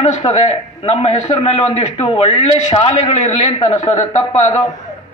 ಅನಿಸ್ತದೆ ನಮ್ಮ ಹೆಸರಿನಲ್ಲಿ ಒಂದಿಷ್ಟು ಒಳ್ಳೆ ಶಾಲೆಗಳು ಇರಲಿ ಅಂತ ಅನಿಸ್ತದೆ. ತಪ್ಪಾದು.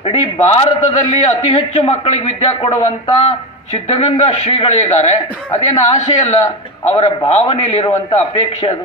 ಇಡೀ ಭಾರತದಲ್ಲಿ ಅತಿ ಹೆಚ್ಚು ಮಕ್ಕಳಿಗೆ ವಿದ್ಯೆ ಕೊಡುವಂತ ಸಿದ್ಧಗಂಗಾ ಶ್ರೀಗಳಿದ್ದಾರೆ. ಅದೇನು ಆಸೆ ಅಲ್ಲ, ಅವರ ಭಾವನೆಯಲ್ಲಿರುವಂತ ಅಪೇಕ್ಷೆ ಅದು.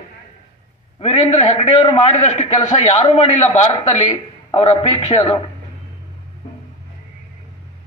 ವೀರೇಂದ್ರ ಹೆಗ್ಡೆಯವರು ಮಾಡಿದಷ್ಟು ಕೆಲಸ ಯಾರೂ ಮಾಡಿಲ್ಲ ಭಾರತದಲ್ಲಿ, ಅವರ ಅಪೇಕ್ಷೆ ಅದು.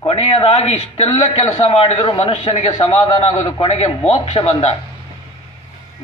ಕೊನೆಯದಾಗಿ ಇಷ್ಟೆಲ್ಲ ಕೆಲಸ ಮಾಡಿದರೂ ಮನುಷ್ಯನಿಗೆ ಸಮಾಧಾನ ಆಗೋದು ಕೊನೆಗೆ ಮೋಕ್ಷ ಬಂದಾಗ.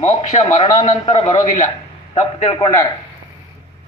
ಮೋಕ್ಷ ಮರಣಾನಂತರ ಬರೋದಿಲ್ಲ, ತಪ್ಪು ತಿಳ್ಕೊಂಡಾಗ.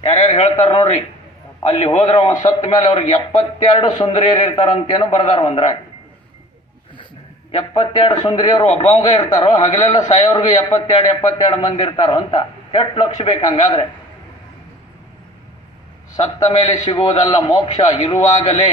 ಯಾರ್ಯಾರು ಹೇಳ್ತಾರೆ ನೋಡ್ರಿ, ಅಲ್ಲಿ ಹೋದ್ರೆ ಅವ ಸತ್ತ ಮೇಲೆ ಅವ್ರಿಗೆ 72 ಸುಂದರಿಯರು ಇರ್ತಾರಂತೇನು ಬರ್ದಾರ ಒಂದ್ರಾಗ. 72 ಸುಂದರಿಯರು ಒಬ್ಬವಾಗ ಇರ್ತಾರೋ, ಹಗಲೆಲ್ಲ ಸಾಯೋರ್ಗು 72 ಮಂದಿ ಇರ್ತಾರೋ ಅಂತ. ಎಷ್ಟು ಲಕ್ಷ ಬೇಕು ಹಂಗಾದ್ರೆ? ಸತ್ತ ಮೇಲೆ ಸಿಗುವುದಲ್ಲ ಮೋಕ್ಷ, ಇರುವಾಗಲೇ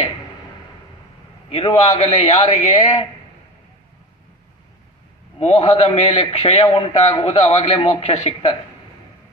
ಯಾರಿಗೆ ಮೋಹದ ಮೇಲೆ ಕ್ಷಯ ಉಂಟಾಗುವುದು ಅವಾಗಲೇ ಮೋಕ್ಷ ಸಿಗ್ತದೆ.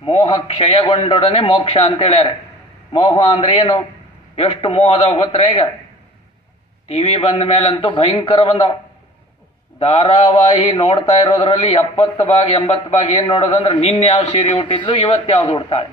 ಮೋಹ ಕ್ಷಯಗೊಂಡೊಡನೆ ಮೋಕ್ಷ ಅಂತ ಹೇಳ್ಯಾರೆ. ಮೋಹ ಅಂದ್ರೆ ಏನು? ಎಷ್ಟು ಮೋಹದವ ಗೊತ್ತರೆ? ಈಗ ಟಿವಿ ಬಂದ ಮೇಲಂತೂ ಭಯಂಕರ ಬಂದವ. ಧಾರಾವಾಹಿ ನೋಡ್ತಾ ಇರೋದ್ರಲ್ಲಿ 70 ಭಾಗ 80 ಭಾಗ ಏನು ನೋಡೋದಂದ್ರೆ ನಿನ್ನೆ ಯಾವ ಸೀರೆ ಹುಟ್ಟಿದ್ಲು, ಇವತ್ತು ಯಾವ್ದು ಉಡ್ತಾಳೆ,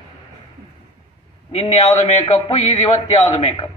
ನಿನ್ನೆ ಯಾವ್ದು ಮೇಕಪ್ಪು, ಇವತ್ತು ಯಾವ್ದು ಮೇಕಪ್.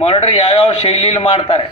ಮರ್ಡ್ರ್ ಯಾವ್ಯಾವ ಶೈಲಿಲಿ ಮಾಡ್ತಾರೆ.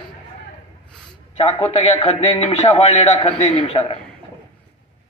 ಚಾಕು ತೆಗಿಯಕ್ಕೆ 15 ನಿಮಿಷ, ಹೊಳ್ಳಿಡಕ್ಕೆ 15 ನಿಮಿಷ. ಅದ್ರ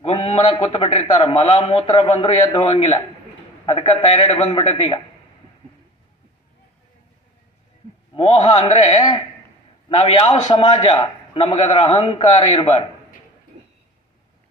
ಗುಮ್ಮನ ಕೂತ್ ಬಿಟ್ಟಿರ್ತಾರ. ಮಲ ಮೂತ್ರ ಬಂದ್ರು ಎದ್ದು ಹೋಗಂಗಿಲ್ಲ. ಅದಕ್ಕೆ ಥೈರಾಯ್ಡ್ ಬಂದ್ಬಿಟ್ಟೈತಿ ಈಗ. ಮೋಹ ಅಂದ್ರೆ ನಾವು ಯಾವ ಸಮಾಜ, ನಮಗದರ ಅಹಂಕಾರ ಇರಬಾರ್ದು.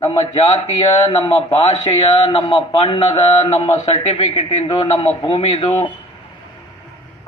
ನಮ್ಮ ಜಾತಿಯ, ನಮ್ಮ ಭಾಷೆಯ, ನಮ್ಮ ಬಣ್ಣದ, ನಮ್ಮ ಸರ್ಟಿಫಿಕೇಟಿಂದು, ನಮ್ಮ ಭೂಮಿದು,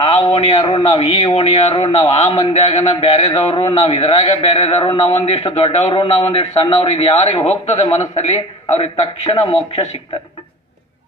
ಆ ಓಣಿಯಾರು, ನಾವು ಈ ಓಣಿಯಾರು, ನಾವು ಆ ಮಂದ್ಯಾಗನ ಬೇರೆದವರು, ನಾವು ಇದ್ರಾಗ ಬೇರೆದವರು, ನಾವೊಂದಿಷ್ಟು ದೊಡ್ಡವರು, ನಾವೊಂದಿಷ್ಟು ಸಣ್ಣವರು, ಇದು ಯಾರಿಗೆ ಹೋಗ್ತದೆ ಮನಸ್ಸಲ್ಲಿ ಅವ್ರಿಗೆ ತಕ್ಷಣ ಮೋಕ್ಷ ಸಿಗ್ತದೆ.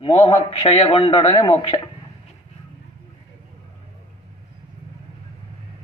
ಮೋಹ ಕ್ಷಯಗೊಂಡೊಡನೆ ಮೋಕ್ಷ.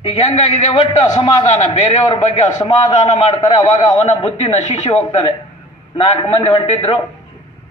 ಈಗ ಹೆಂಗಾಗಿದೆ, ಒಟ್ಟು ಅಸಮಾಧಾನ, ಬೇರೆಯವ್ರ ಬಗ್ಗೆ ಅಸಮಾಧಾನ ಮಾಡ್ತಾರೆ. ಅವಾಗ ಅವನ ಬುದ್ಧಿ ನಶಿಸಿ ಹೋಗ್ತದೆ. 4 ಮಂದಿ ಹೊಂಟಿದ್ರು,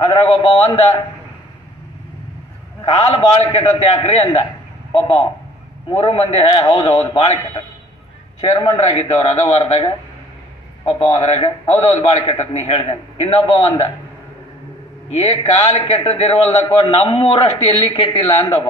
ಅದ್ರಾಗ ಒಬ್ಬ ಅಂದ, ಕಾಲು ಭಾಳ ಕೆಟ್ಟತ್ತೆ ಯಾಕ್ರಿ ಅಂದ ಒಬ್ಬ. 3 ಮಂದಿ ಹೌದು ಭಾಳ ಕೆಟ್ಟದ್ದು. ಚೇರ್ಮನ್ರಾಗಿದ್ದವ್ರು ಅದ ವಾರದಾಗ ಒಬ್ಬ, ಅದ್ರಾಗ ಹೌದೌದು ಭಾಳ ಕೆಟ್ಟದ್ದು ನೀ ಹೇಳ್ದೇನೆ. ಇನ್ನೊಬ್ಬ ಅಂದ, ಕಾಲು ಕೆಟ್ಟದಿರುವಲ್ದಕ್ಕೋ ನಮ್ಮೂರಷ್ಟು ಎಲ್ಲಿ ಕೆಟ್ಟಿಲ್ಲ ಅಂದೊಬ್ಬ.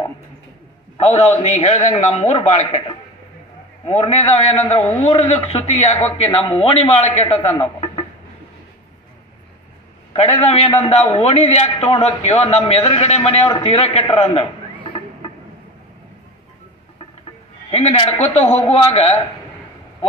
ಹೌದೌದು ನೀ ಹೇಳ್ದಂಗೆ ನಮ್ಮೂರು ಭಾಳ ಕೆಟ್ಟದ್ದು. 3ನೇದವ ಏನಂದ್ರೆ, ಊರದ ಸುತ್ತಿಗೆ ಯಾಕೆ ಹೋಗಿ ನಮ್ಮ ಓಣಿ ಭಾಳ ಕೆಟ್ಟದ ಅನ್ನೊಬ್ಬ. ಕಡೆದವೇನಂದ, ಓಣಿದ್ ಯಾಕೆ ತೊಗೊಂಡು ಹೋಗ್ತೀಯೋ, ನಮ್ಮ ಎದುರುಗಡೆ ಮನೆಯವ್ರು ತೀರಾ ಕೆಟ್ಟರ ಅಂದವು. ಹಿಂಗೆ ನಡ್ಕೋತ ಹೋಗುವಾಗ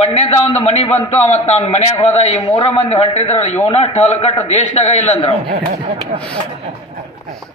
ಒಂದೇದ ಒಂದು ಮನೆ ಬಂತು. ಅವತ್ತು ಅವ್ನ ಮನ್ಯಾಗ ಹೋದ. ಈ 3 ಮಂದಿ ಹೊಂಟಿದ್ರಲ್ಲ, ಇವನಷ್ಟು ಹಲಕಟ್ಟು ದೇಶದಾಗ ಇಲ್ಲಂದ್ರ.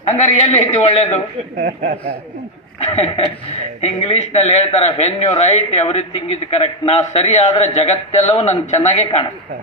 ಹಂಗಾರೆ ಎಲ್ಲಿ ಐತಿ ಒಳ್ಳೇದು? ಇಂಗ್ಲಿಷ್ನಲ್ಲಿ ಹೇಳ್ತಾರೆ, when you write everything is correct. ನಾ ಸರಿ ಆದ್ರೆ ಜಗತ್ತೆಲ್ಲವೂ ನಂಗೆ ಚೆನ್ನಾಗೇ ಕಾಣುತ್ತೆ.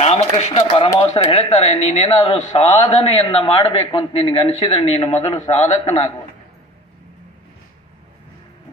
ರಾಮಕೃಷ್ಣ ಪರಮಹಂಸರು ಹೇಳ್ತಾರೆ, ನೀನೇನಾದ್ರೂ ಸಾಧನೆಯನ್ನ ಮಾಡಬೇಕು ಅಂತ ನಿನಗೆ ಅನಿಸಿದ್ರೆ ನೀನು ಮೊದಲು ಸಾಧಕನಾಗುವುದು.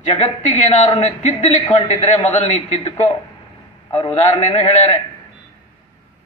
ಜಗತ್ತಿಗೆ ಏನಾದ್ರು ನೀ ತಿದ್ದಲಿಕ್ಕೆ ಹೊಂಟಿದ್ರೆ ಮೊದಲು ನೀ ತಿದ್ದುಕೋ. ಅವ್ರ ಉದಾಹರಣೆನೂ ಹೇಳ್ಯಾರೆ.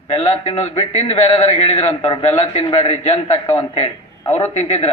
ಬೆಲ್ಲ ತಿನ್ನೋದು ಬಿಟ್ಟಿಂದ ಬೇರೆದವ್ರಿಗೆ ಹೇಳಿದ್ರಂತವ್ರು, ಬೆಲ್ಲ ತಿನ್ಬೇಡ್ರಿ ಜಂತಕ್ಕವ ಅಂತ ಹೇಳಿ. ಅವರು ತಿಂತಿದ್ರ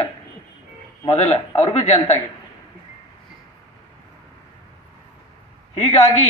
ಮೊದಲ, ಅವ್ರಿಗೂ ಜಂತಾಗಿತ್ತು. ಹೀಗಾಗಿ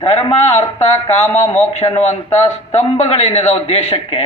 ಧರ್ಮ, ಅರ್ಥ, ಕಾಮ, ಮೋಕ್ಷ ಅನ್ನುವಂಥ ಸ್ತಂಭಗಳೇನಿದಾವೆ ದೇಶಕ್ಕೆ,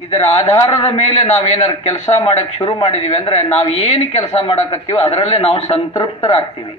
ಇದರ ಆಧಾರದ ಮೇಲೆ ನಾವೇನಾರು ಕೆಲಸ ಮಾಡಕ್ಕೆ ಶುರು ಮಾಡಿದೀವಿ ಅಂದ್ರೆ, ನಾವು ಏನು ಕೆಲಸ ಮಾಡಕತ್ತೀವೋ ಅದರಲ್ಲೇ ನಾವು ಸಂತೃಪ್ತರಾಗ್ತೀವಿ.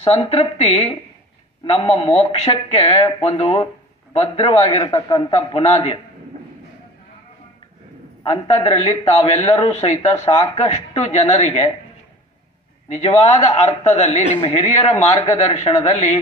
ಸಂತೃಪ್ತಿ ನಮ್ಮ ಮೋಕ್ಷಕ್ಕೆ ಒಂದು ಭದ್ರವಾಗಿರತಕ್ಕಂಥ ಬುನಾದಿ. ಅಂಥದ್ರಲ್ಲಿ ತಾವೆಲ್ಲರೂ ಸಹಿತ ಸಾಕಷ್ಟು ಜನರಿಗೆ ನಿಜವಾದ ಅರ್ಥದಲ್ಲಿ ನಿಮ್ಮ ಹಿರಿಯರ ಮಾರ್ಗದರ್ಶನದಲ್ಲಿ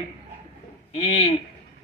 ಈ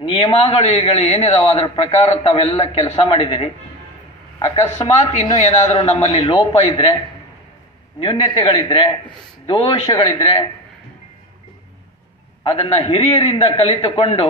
ನಿಯಮಾವಳಿಗಳು ಏನಿದಾವೆ ಅದರ ಪ್ರಕಾರ ತಾವೆಲ್ಲ ಕೆಲಸ ಮಾಡಿದಿರಿ. ಅಕಸ್ಮಾತ್ ಇನ್ನೂ ಏನಾದರೂ ನಮ್ಮಲ್ಲಿ ಲೋಪ ಇದ್ದರೆ, ನ್ಯೂನ್ಯತೆಗಳಿದ್ರೆ, ದೋಷಗಳಿದ್ರೆ ಅದನ್ನು ಹಿರಿಯರಿಂದ ಕಲಿತುಕೊಂಡು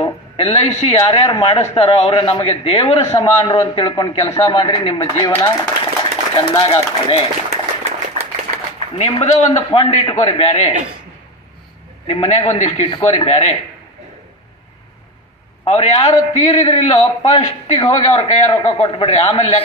LIC ಯಾರ್ಯಾರು ಮಾಡಿಸ್ತಾರೋ ಅವರು ನಮಗೆ ದೇವರ ಸಮಾನರು ಅಂತ ತಿಳ್ಕೊಂಡು ಕೆಲಸ ಮಾಡಿರಿ, ನಿಮ್ಮ ಜೀವನ ಚೆನ್ನಾಗಾಗ್ತದೆ. ನಿಮ್ಮದೇ ಒಂದು ಫಂಡ್ ಇಟ್ಕೋರಿ, ಬೇರೆ ನಿಮ್ಮ ಮನ್ಯಾಗ ಒಂದಿಷ್ಟು ಇಟ್ಕೋರಿ ಬೇರೆ. ಅವ್ರು ಯಾರು ತೀರಿದ್ರಿಲ್ಲೋ ಫಸ್ಟಿಗೆ ಹೋಗಿ ಅವ್ರ ಕೈಯ ರೊಕ್ಕ ಕೊಟ್ಬಿಡ್ರಿ. ಆಮೇಲೆ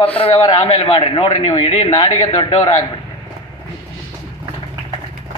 ಪತ್ರ ವ್ಯವಹಾರ ಆಮೇಲೆ ಮಾಡ್ರಿ. ನೋಡ್ರಿ ನೀವು ಇಡೀ ನಾಡಿಗೆ ದೊಡ್ಡವರಾಗ್ಬಿಡ್ರಿ.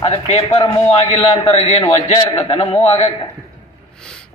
ಅದು ಪೇಪರ್ ಮೂವ್ ಆಗಿಲ್ಲ ಅಂತಾರೆ, ಇದೇನು ವಜ್ಜೆ ಇರ್ತದೆ ಮೂವ್ ಆಗಕ್ಕೆ.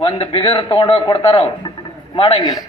ಒಂದು ಬಿಗರ್ ತೊಗೊಂಡೋಗಿ ಕೊಡ್ತಾರ ಅವ್ರು, ಮಾಡಂಗಿಲ್ಲ.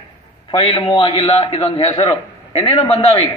ಫೈಲ್ ಮೂವ್ ಆಗಿಲ್ಲ, ಇದೊಂದು ಹೆಸರು, ಏನೇನೋ ಬಂದಾವೀಗ.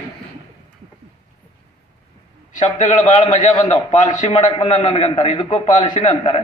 ಶಬ್ದಗಳು ಭಾಳ ಮಜಾ ಬಂದಾವ. ಪಾಲಿಸಿ ಮಾಡಕ್ ಬಂದ ನನಗಂತಾರೆ, ಇದಕ್ಕೂ ಪಾಲಿಸಿನ ಅಂತಾರೆ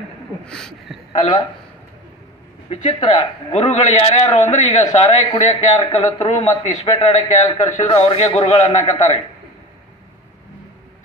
ಅಲ್ವಾ. ವಿಚಿತ್ರ. ಗುರುಗಳು ಯಾರ್ಯಾರು ಅಂದ್ರೆ ಈಗ ಸಾರಾಯಿ ಕುಡಿಯಕ್ಕೆ ಯಾರು ಕಲಿತರು ಮತ್ತು ಇಸ್ಬೇಟ್ ಆಡಕ್ಕೆ ಯಾರು ಕಲಿಸಿದ್ರು ಅವ್ರಿಗೆ ಗುರುಗಳು ಅನ್ನಕತ್ತಾರೆ.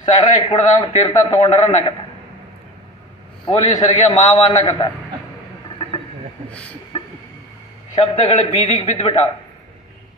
ಸಾರಾಯಿ ಕುಡ್ದವ್ ತೀರ್ಥ ತಗೊಂಡಾರ ಅನ್ನಕತ್ತ, ಪೊಲೀಸರಿಗೆ ಮಾವ ಅನ್ನಕತ್ತಾರ. ಶಬ್ದಗಳು ಬೀದಿಗೆ ಬಿದ್ದುಬಿಟ್ಟಾವ.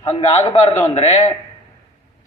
ಹಂಗಾಗಬಾರ್ದು ಅಂದ್ರೆ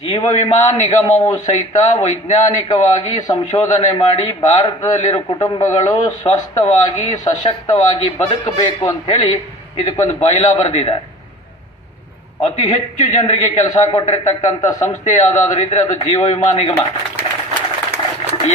ಜೀವ ವಿಮಾ ನಿಗಮವು ಸಹಿತ ವೈಜ್ಞಾನಿಕವಾಗಿ ಸಂಶೋಧನೆ ಮಾಡಿ ಭಾರತದಲ್ಲಿರೋ ಕುಟುಂಬಗಳು ಸ್ವಸ್ಥವಾಗಿ ಸಶಕ್ತವಾಗಿ ಬದುಕಬೇಕು ಅಂಥೇಳಿ ಇದಕ್ಕೊಂದು ಬೈಲಾ ಬರೆದಿದ್ದಾರೆ. ಅತಿ ಹೆಚ್ಚು ಜನರಿಗೆ ಕೆಲಸ ಕೊಟ್ಟಿರ್ತಕ್ಕಂಥ ಸಂಸ್ಥೆ ಯಾವುದಾದ್ರೂ ಇದ್ರೆ ಅದು ಜೀವ ವಿಮಾ ನಿಗಮ.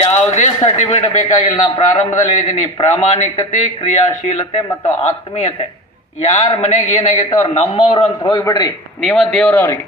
ಯಾವುದೇ ಸರ್ಟಿಫಿಕೇಟ್ ಬೇಕಾಗಿಲ್ಲ. ನಾನು ಪ್ರಾರಂಭದಲ್ಲಿ ಹೇಳಿದ್ದೀನಿ, ಪ್ರಾಮಾಣಿಕತೆ, ಕ್ರಿಯಾಶೀಲತೆ ಮತ್ತು ಆತ್ಮೀಯತೆ. ಯಾರ ಮನೆಗೆ ಏನಾಗೈತೆ ಅವ್ರು ನಮ್ಮವರು ಅಂತ ಹೋಗಿಬಿಡ್ರಿ, ನೀವ ದೇವ್ರವ್ರಿಗೆ.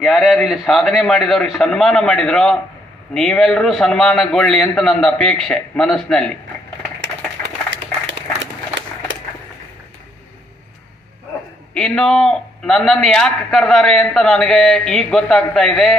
ಯಾರ್ಯಾರು ಇಲ್ಲಿ ಸಾಧನೆ ಮಾಡಿದವ್ರಿಗೆ ಸನ್ಮಾನ ಮಾಡಿದ್ರೋ ನೀವೆಲ್ಲರೂ ಸನ್ಮಾನಗೊಳ್ಳಿ ಅಂತ ನಂದು ಅಪೇಕ್ಷೆ ಮನಸ್ಸಿನಲ್ಲಿ. ಇನ್ನು ನನ್ನನ್ನು ಯಾಕೆ ಕರೆದಾರೆ ಅಂತ ನನಗೆ ಈಗ ಗೊತ್ತಾಗ್ತಾ ಇದೆ.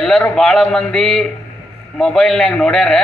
ಎಲ್ಲರೂ ಭಾಳ ಮಂದಿ ಮೊಬೈಲ್ನಾಗ ನೋಡ್ಯಾರ.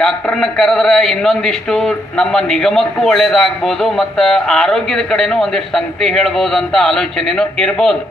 ಡಾಕ್ಟರ್ನ ಕರೆದ್ರೆ ಇನ್ನೊಂದಿಷ್ಟು ನಮ್ಮ ನಿಗಮಕ್ಕೂ ಒಳ್ಳೇದಾಗ್ಬೋದು ಮತ್ತು ಆರೋಗ್ಯದ ಕಡೆನೂ ಒಂದಿಷ್ಟು ಸಂಗತಿ ಹೇಳ್ಬೋದು ಅಂತ ಆಲೋಚನೆನೂ ಇರ್ಬೋದು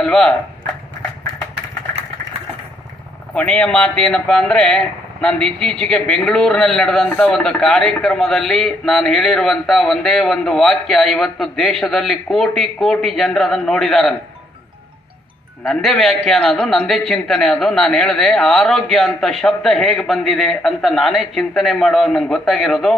ಅಲ್ವಾ. ಕೊನೆಯ ಮಾತೇನಪ್ಪ ಅಂದರೆ, ನಂದು ಇತ್ತೀಚೆಗೆ ಬೆಂಗಳೂರಿನಲ್ಲಿ ನಡೆದಂಥ ಒಂದು ಕಾರ್ಯಕ್ರಮದಲ್ಲಿ ನಾನು ಹೇಳಿರುವಂಥ ಒಂದೇ ಒಂದು ವಾಕ್ಯ ಇವತ್ತು ದೇಶದಲ್ಲಿ ಕೋಟಿ ಕೋಟಿ ಜನರು ಅದನ್ನು ನೋಡಿದಾರಂತೆ. ನಂದೇ ವ್ಯಾಖ್ಯಾನ ಅದು, ನಂದೇ ಚಿಂತನೆ ಅದು. ನಾನು ಹೇಳಿದೆ ಆರೋಗ್ಯ ಅಂತ ಶಬ್ದ ಹೇಗೆ ಬಂದಿದೆ ಅಂತ ನಾನೇ ಚಿಂತನೆ ಮಾಡುವಾಗ ನಂಗೆ ಗೊತ್ತಾಗಿರೋದು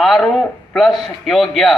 6 + ಯೋಗ್ಯ.